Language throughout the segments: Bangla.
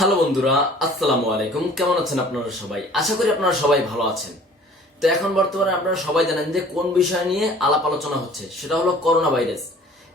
হ্যালো বন্ধুরা, আসসালামু আলাইকুম। কেমন আছেন আপনারা সবাই? আশা করি আপনারা সবাই ভালো আছেন। তো এখন বর্তমানে আপনারা সবাই জানেন যে কোন বিষয় নিয়ে আলাপ আলোচনা হচ্ছে, সেটা হলো করোনা ভাইরাস।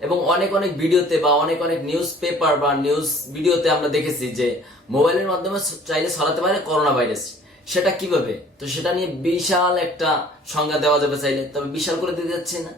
এবং অনেক অনেক ভিডিওতে বা অনেক অনেক নিউজ পেপার বা নিউজ ভিডিওতে আমরা দেখেছি যে মোবাইলের মাধ্যমে চাইলে ছড়াতে পারে করোনা ভাইরাস। সেটা কিভাবে? তো সেটা নিয়ে বিশাল একটা সংজ্ঞা দেওয়া যাবে চাইলে, তবে বিশাল করে দিতে যাচ্ছি না,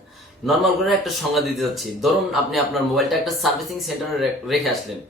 নর্মাল করে একটা সংজ্ঞা দিতে যাচ্ছি। ধরুন আপনি আপনার মোবাইলটা একটা সার্ভিসিং সেন্টারে রেখে আসলেন।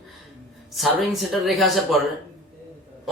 সার্ভিং সেন্টার রেখে আসার পর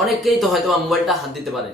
অনেকেই তো হয়তো মোবাইলটা হাত দিতে পারে,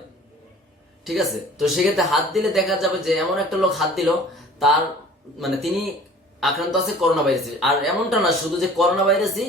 ঠিক আছে? তো সেক্ষেত্রে হাত দিলে দেখা যাবে যে এমন একটা লোক হাত দিল, তার মানে তিনি আক্রান্ত আছে করোনা ভাইরাসে। আর এমনটা না শুধু যে করোনা ভাইরাসই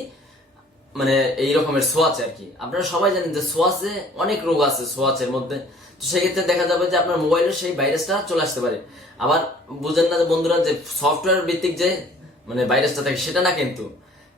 মানে এই রকমের সোয়াচে আর কি। আপনারা সবাই জানেন যে সোয়াচে অনেক রোগ আছে সোয়াচের মধ্যে। তো সেক্ষেত্রে দেখা যাবে যে আপনার মোবাইলের সেই ভাইরাসটা চলে আসতে পারে। আবার বুঝেন না যে বন্ধুরা, যে সফটওয়্যার ভিত্তিক যে মানে ভাইরাসটা থাকে সেটা না, কিন্তু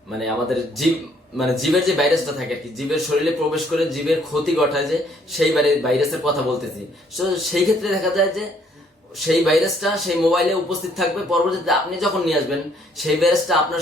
মানে আমাদের জীব মানে জীবের যে ভাইরাসটা থাকে আর কি, জীবের শরীরে প্রবেশ করে জীবের ক্ষতি ঘটায়, যে সেই ভাইরাসের কথা বলতেছি। তো সেই ক্ষেত্রে দেখা যায় যে সেই ভাইরাসটা সেই মোবাইলে উপস্থিত থাকবে, পরবর্তীতে আপনি যখন নিয়ে আসবেন সেই ভাইরাসটা আপনার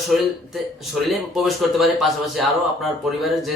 শরীরে প্রবেশ করতে পারে, পাশাপাশি আরো আপনার পরিবারের যে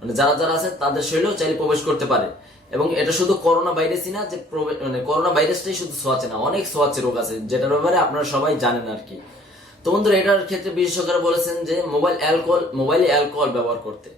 মানে যারা যারা আছে তাদের শরীরেও চাইলে প্রবেশ করতে পারে। এবং এটা শুধু করোনা ভাইরাসই না যে মানে করোনা ভাইরাসটাই শুধু ছোঁয়াচে না, অনেক ছোঁয়াচে রোগ আছে যেটার ব্যাপারে আপনারা সবাই জানেন আর কি। তো বন্ধুরা, এটার ক্ষেত্রে বিশেষজ্ঞরা বলেছেন যে মোবাইলে অ্যালকোহল ব্যবহার করতে।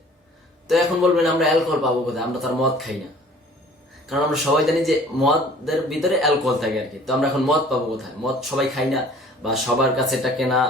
তো এখন বলবেন আমরা অ্যালকোহল পাবো কোথায়? আমরা তার মদ খাই না, কারণ আমরা সবাই জানি যে মদের ভিতরে অ্যালকোহল থাকে আর কি। তো আমরা এখন মদ পাবো কোথায়? মদ সবাই খাই না, বা সবার কাছে এটা কেনা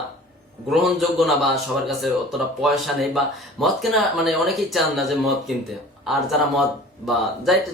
গ্রহণযোগ্য না, বা সবার কাছে অতটা পয়সা নেই, বা মদ কেনা মানে অনেকেই চান না যে মদ কিনতে। আর যারা মদ বা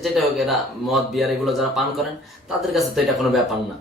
যেটা হোক, এরা মদ বিয়ার এগুলো যারা পান করেন তাদের কাছে তো এটা কোনো ব্যাপার না।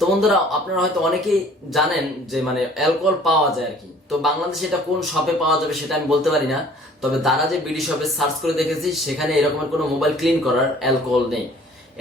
তো বন্ধুরা, আপনারা হয়তো অনেকেই জানেন যে মানে অ্যালকোহল পাওয়া যায় আর কি। তো বাংলাদেশে এটা কোন শপে পাওয়া যাবে সেটা আমি বলতে পারি না, তবে তারা যে বিডি শপে সার্চ করে দেখেছি সেখানে এরকমের কোনো মোবাইল ক্লিন করার অ্যালকোহল নেই।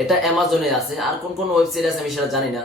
এটা অ্যামাজনে আছে, আর কোন কোন ওয়েবসাইট আছে আমি সেটা জানি না।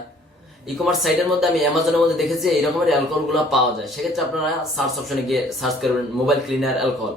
ই কমার্স সাইটের মধ্যে আমি অ্যামাজনের মধ্যে দেখেছি এই রকমের অ্যালকোহল গুলো পাওয়া যায়। সেক্ষেত্রে আপনারা সার্চ অপশনে গিয়ে সার্চ করবেন মোবাইল ক্লিনার অ্যালকোহল।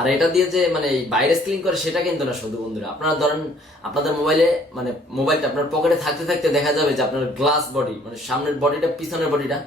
আর এটা দিয়ে যে মানে ভাইরাস ক্লিন করে সেটা কিন্তু না শুধু বন্ধুরা। আপনারা ধরেন আপনাদের মোবাইলে মানে মোবাইলটা আপনার পকেটে থাকতে থাকতে দেখা যাবে যে আপনার গ্লাস বডি মানে সামনের বডিটা পিছনের বডিটা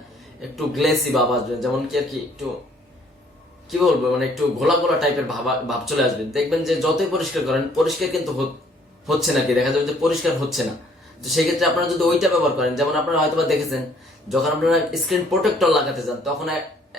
একটু গ্লেসি ভাব আসবে, যেমন কি আর কি একটু কি বলবো মানে একটু ঘোলা ঘোলা টাইপের ভাব চলে আসবে। দেখবেন যে যতই পরিষ্কার করেন পরিষ্কার কিন্তু হচ্ছে না, কি দেখা যাবে যে পরিষ্কার হচ্ছে না। তো সেই ক্ষেত্রে আপনারা যদি ওইটা ব্যবহার করেন, যেমন আপনারা হয়তো বা দেখেছেন যখন আপনারা স্ক্রিন প্রোটেক্টর লাগাতে যান তখন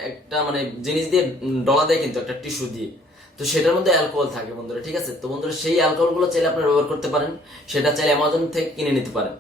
একটা মানে জিনিস দিয়ে ডলা দেয় কিন্তু একটা টিস্যু দিয়ে। তো সেটার মধ্যে অ্যালকোহল থাকে বন্ধুরা, ঠিক আছে? তো বন্ধুরা, সেই অ্যালকোহল গুলো চাইলে আপনারা ব্যবহার করতে পারেন, সেটা চাইলে অ্যামাজন থেকে কিনে নিতে পারেন।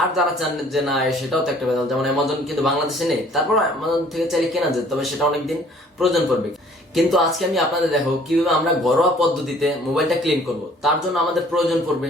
আর যারা চান যে না সেটাও তো একটা ব্যাপার, যেমন অ্যামাজন কিন্তু বাংলাদেশে নেই, তারপর অ্যামাজন থেকে চাইলে কেনা যায়, তবে সেটা অনেকদিন প্রয়োজন পড়বে। কিন্তু আজকে আমি আপনাদের দেখো কিভাবে আমরা ঘরোয়া পদ্ধতিতে মোবাইলটা ক্লিন করব। তার জন্য আমাদের প্রয়োজন পড়বে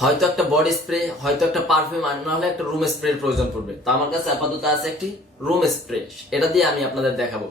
হয়তো একটা বডি স্প্রে, হয়তো একটা পারফিউম, আর না হলে একটা রুম স্প্রের প্রয়োজন পড়বে। তো আমার কাছে আপাতত আছে একটি রুম স্প্রে, এটা দিয়ে আমি আপনাদের দেখাবো।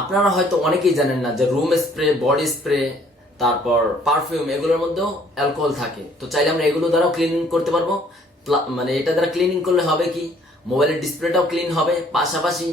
আপনারা হয়তো অনেকেই জানেন না যে রুম স্প্রে, বডি স্প্রে, তারপর পারফিউম এগুলোর মধ্যেও অ্যালকোহল থাকে। তো চাইলে আমরা এগুলো দ্বারাও ক্লিনিং করতে পারবো। মানে এটা দ্বারা ক্লিনিং করলে হবে কি, মোবাইলের ডিসপ্লেটাও ক্লিন হবে, পাশাপাশি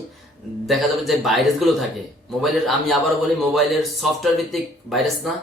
দেখা যাবে যে ভাইরাস গুলো থাকে মোবাইলের, আমি আবার বলি মোবাইলের সফটওয়্যার ভিত্তিক ভাইরাস না,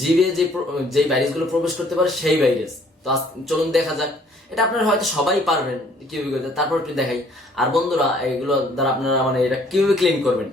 জিবে যে ভাইরাস গুলো প্রবেশ করতে পারে সেই ভাইরাস। তো চলুন দেখা যাক। এটা আপনারা হয়তো সবাই পারবেন কিভাবে করতে, তারপর একটু দেখাই। আর বন্ধুরা, এগুলো দ্বারা আপনারা মানে এটা কিভাবে ক্লিন করবেন,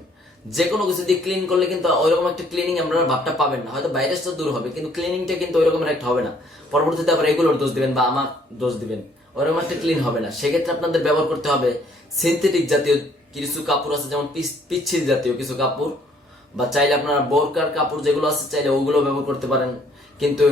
যে কোনো কিছু দিয়ে ক্লিন করলে কিন্তু ওইরকম একটা ক্লিনিং আপনারা ভাবটা পাবেন না। হয়তো ভাইরাসটা দূর হবে কিন্তু ক্লিনিংটা কিন্তু ওইরকমের একটা হবে না। পরবর্তীতে আবার এগুলোর দোষ দিবেন বা আমার দোষ দিবেন, ওইরকম একটা ক্লিন হবে না। সেক্ষেত্রে আপনাদের ব্যবহার করতে হবে সিনথেটিক জাতীয় কিছু কাপড় আছে, যেমন পিচ্ছিল জাতীয় কিছু কাপড়, বা চাইলে আপনারা বোরকার কাপড় যেগুলো আছে চাইলে ওগুলো ব্যবহার করতে পারেন। কিন্তু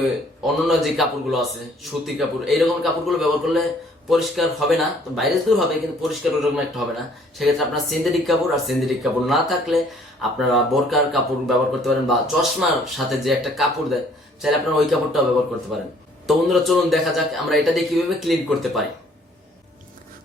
অন্যান্য যে কাপড়গুলো আছে সুতি কাপড়, এইরকম কাপড়গুলো ব্যবহার করলে পরিষ্কার হবে না। তো ভাইরাস দূর হবে কিন্তু পরিষ্কার ওইরকম একটা হবে না। সেক্ষেত্রে আপনার সিনথেটিক কাপড়, আর সিনথেটিক কাপড় না থাকলে আপনারা বোরকার কাপড় ব্যবহার করতে পারেন, বা চশমার সাথে যে একটা কাপড় দেয় চাইলে আপনারা ওই কাপড়টাও ব্যবহার করতে পারেন। তো বন্ধুরা, চলুন দেখা যাক আমরা এটা দিয়ে কিভাবে ক্লিন করতে পারি।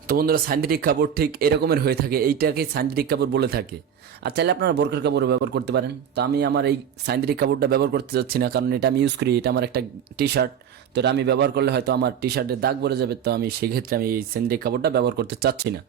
তো বন্ধুরা, সাইন্থেটিক কাপড় ঠিক এরকমের হয়ে থাকে, এইটাকে সাইন্থেটিক কাপড় বলে থাকে। আর চাইলে আপনারা বোরকার কাপড় ব্যবহার করতে পারেন। তো আমি আমার এই সাইন্থেটিক কাপড়টা ব্যবহার করতে যাচ্ছি না, কারণ এটা আমি ইউজ করি, এটা আমার একটা টি শার্ট। তো এটা আমি ব্যবহার করলে হয়তো আমার টি শার্টের দাগ পড়ে যাবে, তো আমি সেক্ষেত্রে আমি এই সাইন্থেটিক কাপড়টা ব্যবহার করতে চাচ্ছি না।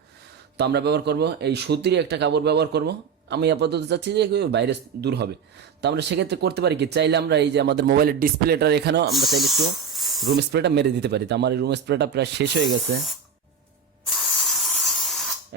তো আমরা ব্যবহার করব এই সুতির একটা কাপড় ব্যবহার করব। আমি আপাতত চাচ্ছি যে ভাইরাস দূর হবে। তো আমরা সেক্ষেত্রে করতে পারি কি, চাইলে আমরা এই যে আমাদের মোবাইলের ডিসপ্লেটার এখানেও আমরা চাইলে একটু রুম স্প্রেটা মেরে দিতে পারি। তো আমার এই রুম স্প্রেটা প্রায় শেষ হয়ে গেছে।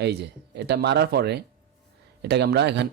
এই যে এটা মারার পরে এটাকে আমরা এখান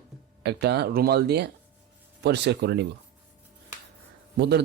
একটা রুমাল দিয়ে পরিষ্কার করে নিব। বন্ধুরা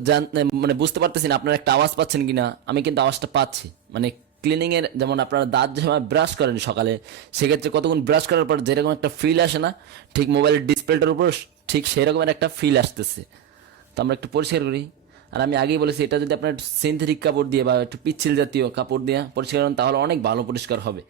মানে বুঝতে পারতেছি না আপনারা একটা আওয়াজ পাচ্ছেন কিনা, আমি কিন্তু আওয়াজটা পাচ্ছি। মানে ক্লিনিং এর যেমন আপনারা দাঁত যখন ব্রাশ করেন সকালে, সেক্ষেত্রে কতক্ষণ ব্রাশ করার পর যেরকম একটা ফিল আসে না, ঠিক মোবাইলের ডিসপ্লেটার উপর ঠিক সেরকমের একটা ফিল আসতেছে। তো আমরা একটু পরিষ্কার করি। আর আমি আগেই বলেছি, এটা যদি আপনার সিনথেটিক কাপড় দিয়ে বা একটু পিচ্ছিল জাতীয় কাপড় দিয়ে পরিষ্কার করেন তাহলে অনেক ভালো পরিষ্কার হবে।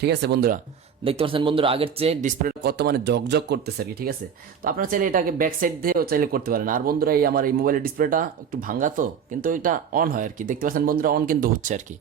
ঠিক আছে বন্ধুরা, দেখতে পাচ্ছেন বন্ধুরা আগের চেয়ে ডিসপ্লেটা কত মানে জকজক করতেছে আর কি। ঠিক আছে, তো আপনারা চাইলে এটাকে ব্যাক সাইড দিয়েও চাইলে করতে পারেন। আর বন্ধুরা এই আমার এই মোবাইলের ডিসপ্লেটা একটু ভাঙা, তো কিন্তু এটা অন হয় আর কি, দেখতে পাচ্ছেন বন্ধুরা অন কিন্তু হচ্ছে আর কি।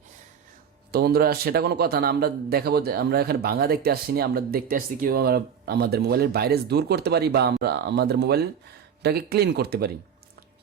তো বন্ধুরা সেটা কোনো কথা না, আমরা দেখাবো যে আমরা এখানে ভাঙা দেখতে আসছি না, আমরা দেখতে আসছি কীভাবে আমরা আমাদের মোবাইলের ভাইরাস দূর করতে পারি বা আমরা আমাদের মোবাইলটাকে ক্লিন করতে পারি।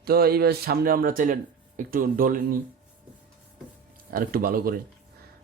তো এইবার সামনে আমরা চাইলে একটু ডলে নিই আর একটু ভালো করে।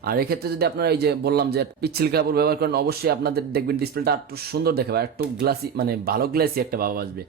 আর এক্ষেত্রে যদি আপনারা এই যে বললাম যে পিচ্ছিল কাপড় ব্যবহার করেন, অবশ্যই আপনাদের দেখবেন ডিসপ্লেটা একটু সুন্দর দেখাবে, আর একটু গ্লাসি মানে ভালো গ্লাসি একটা ভাব আসবে,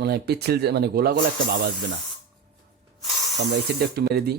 মানে পিচ্ছিল মানে গোলা গোলা একটা ভাব আসবে না। তো আমরা এই সাইডটা একটু মেরে দিই।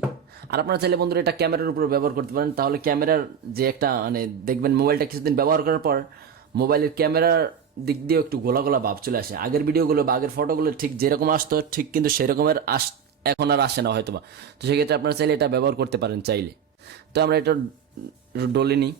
আর আপনারা চাইলে বন্ধুরা এটা ক্যামেরার উপরে ব্যবহার করতে পারেন, তাহলে ক্যামেরার যে একটা মানে দেখবেন মোবাইলটা কিছুদিন ব্যবহার করার পর মোবাইলের ক্যামেরার দিক দিয়েও একটু গোলা গোলা ভাব চলে আসে। আগের ভিডিওগুলো বা আগের ফটোগুলো ঠিক যেরকম আসতো ঠিক কিন্তু সেরকমের এখন আর আসে না হয়তো বা। তো সেক্ষেত্রে আপনারা চাইলে এটা ব্যবহার করতে পারেন চাইলে। তো আমরা এটা ডলে নিই।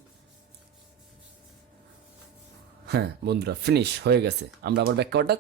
হ্যাঁ বন্ধুরা, ফিনিশ হয়ে গেছে। আমরা আবার ব্যাক কভারটা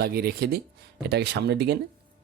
লাগিয়ে রেখে দিই, এটাকে সামনের দিকে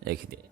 রেখে দিই।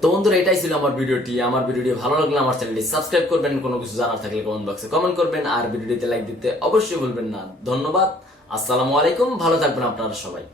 তো বন্ধুরা এটাই ছিল আমার ভিডিওটি। আমার ভিডিওটি ভালো লাগলে আমার চ্যানেলটি সাবস্ক্রাইব করবেন, কোনো কিছু জানার থাকলে কমেন্ট বক্সে কমেন্ট করবেন, আর ভিডিওটিতে লাইক দিতে অবশ্যই ভুলবেন না। ধন্যবাদ, আসসালামু আলাইকুম, ভালো থাকবেন আপনারা সবাই।